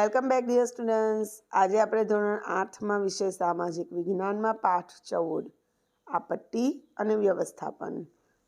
Welcome back dear students. આજે આપણે ધોરણ 8માં વિષય સામાજિક વિજ્ઞાનમાં પાઠ 14 આપત્તિ અને વ્યવસ્થાપન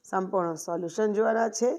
સંપૂર્ણ સોલ્યુશન જોવાના છે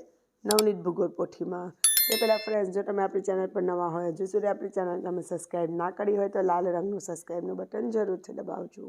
નવનીત ભૂગોળ પોથીમાં. તે પહેલાં ફ્રેન્ડ્સ, જો તમે આપણી ચેનલ પર નવા હોય, હજુ સુધી આપણી ચેનલ તમે સબસ્ક્રાઈબ ના કરી હોય તો લાલ રંગનું સબસ્ક્રાઈબનું બટન જરૂરથી દબાવજો.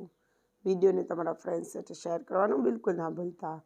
વિડીયોને તમારા ફ્રેન્ડ્સ સાથે શેર કરવાનું બિલકુલ ના ભૂલતા.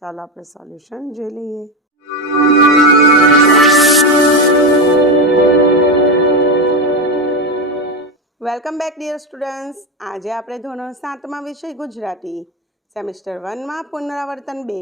ચાલો આપણે સોલ્યુશન જોઈ લઈએ. Welcome back dear students. આજે આપણે ધોરણ 7માં વિષય ગુજરાતી સેમિસ્ટર 1માં પુનરાવર્તન 2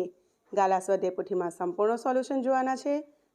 ગાલા સ્વાધ્યાય પોથીમાં સંપૂર્ણ સોલ્યુશન જોવાના છે.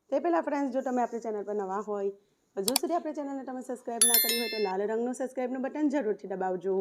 તે પહેલાં ફ્રેન્ડ્સ, જો તમે આપણી ચેનલ પર નવા હોય, હજુ સુધી આપણી ચેનલને તમે સબસ્ક્રાઈબ ના કરી હોય તો લાલ રંગનું સબસ્ક્રાઈબનું બટન જરૂરથી દબાવજો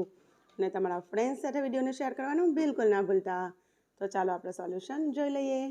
અને તમારા ફ્રેન્ડ્સ સાથે વિડીયોને શેર કરવાનું બિલકુલ ના ભૂલતા. તો ચાલો આપણે સોલ્યુશન જોઈ લઈએ.